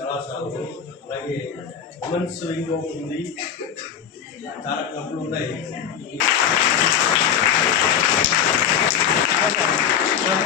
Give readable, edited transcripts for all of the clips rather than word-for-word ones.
కళాశాలలు, అలాగే women's wing ఉంది, చాలా క్లబ్లు ఉన్నాయి.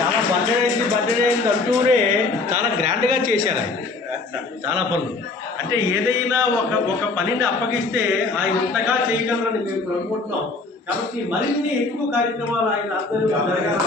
చాలా బర్త్డే అయింది అంటూనే చాలా గ్రాండ్గా చేశారు ఆయన చాలా పనులు. అంటే ఏదైనా ఒక పనిని అప్పగిస్తే ఆయన ఇంతగా చేయగలరని మేము అనుకుంటున్నాం. కాబట్టి మరిన్ని ఎక్కువ కార్యక్రమాలు ఆయన ఆధ్వర్యంలో జరగాలి.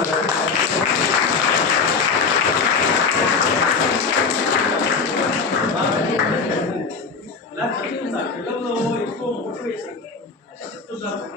ఇలా చదువుతున్నారు పిల్లల్లో ఎక్కువ మోటివేషన్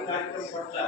కార్యక్రమం పట్ల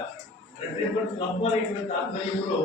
రెడ్ క్లబ్ అనేటువంటి ఆధ్వర్యంలో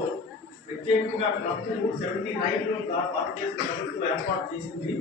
ప్రత్యేకంగా క్లబ్ 79లో భారతదేశ ప్రభుత్వం ఏర్పాటు చేసింది.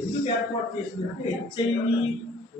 ఎందుకు ఏర్పాటు చేసిందంటే HIV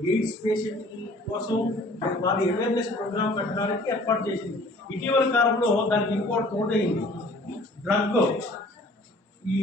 ఎయిడ్స్ పేషెంట్ కోసం వారి అవేర్నెస్ ప్రోగ్రామ్ పెట్టడానికి ఏర్పాటు చేసింది. ఇటీవల కాలంలో దానికి ఇంకోటి తోడైంది డ్రగ్. ఈ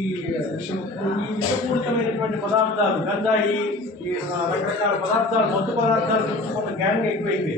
విషపూరితమైనటువంటి పదార్థాలు, గంజాయి, ఈ రకరకాల పదార్థాలు, మత్తు పదార్థాలు కొంత గ్యాంగ్ ఎక్కువైపోయింది.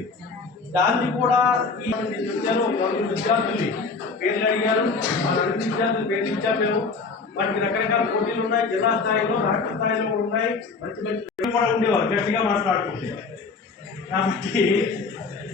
దాన్ని కూడా ఈ విద్యార్థులు పేర్లు అడిగారు. ఆ 2 విద్యార్థులు పేర్లు ఇచ్చాం మేము. వాటికి రకరకాల పోటీలు ఉన్నాయి, జిల్లా స్థాయిలో, రాష్ట్ర స్థాయిలో కూడా ఉన్నాయి. మంచి మంచి కూడా ఉండేవారు గట్టిగా మాట్లాడుకుంటే. కాబట్టి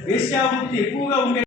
వేశ్యావృత్తి ఎక్కువగా ఉండే